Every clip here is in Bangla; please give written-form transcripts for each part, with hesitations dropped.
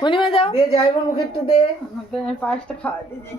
পূর্ণিমা যাও দে যাইবার মুখে একটু দে। পায়েসটা খাওয়া দিদি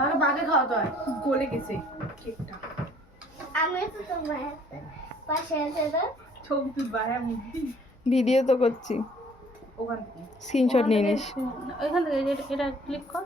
আমার বাগে খাওয়াতে হয় গলে গেছে কেকটা আমি তো তোমার পাশে আছে তো ছবি বাড়া মুক্তি ভিডিও তো করছি ওখান থেকে স্ক্রিনশট নিয়ে নিস ওইখান থেকে এটা ক্লিক কর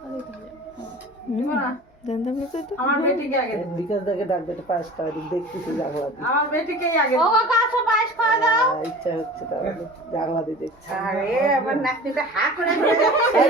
তাহলেই তো হয়ে যাবে। জানতাম না তো এটা। আমার বেটিকে আগে দে। বিকাশ দাকে ডাক দে, একটা পায়েস খাওয়া দিক, দেখতেছি জানলা দিয়ে। আমার বেটিকেই আগে ও কাকা আসো পায়েস খাওয়া দাও ইচ্ছা হচ্ছে তাহলে জানলা দিয়ে দেখছি। আরে আমার নাতনিটা হা করে ধরে যাচ্ছে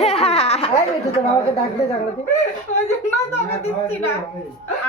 এই বেটু তোর আমাকে ডাক দে জানলা দিয়ে। ওই জন্য তো আমি দিচ্ছি না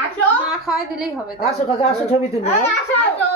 আসো না খাওয়াই দিলেই হবে আসো কাকা, আসো ছবি তুলি। এই আসো আসো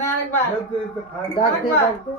না একবার ডাক দে, ডাক দে।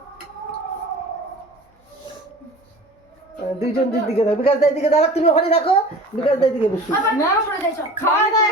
দুইজন দিকে দাও, বিকাশ দার দিকে দাঁড়া, তুমি ওখানে রাখো, বিকাশ দার দিকে বসো। না পড়ে যাইছো খাওয়া দাও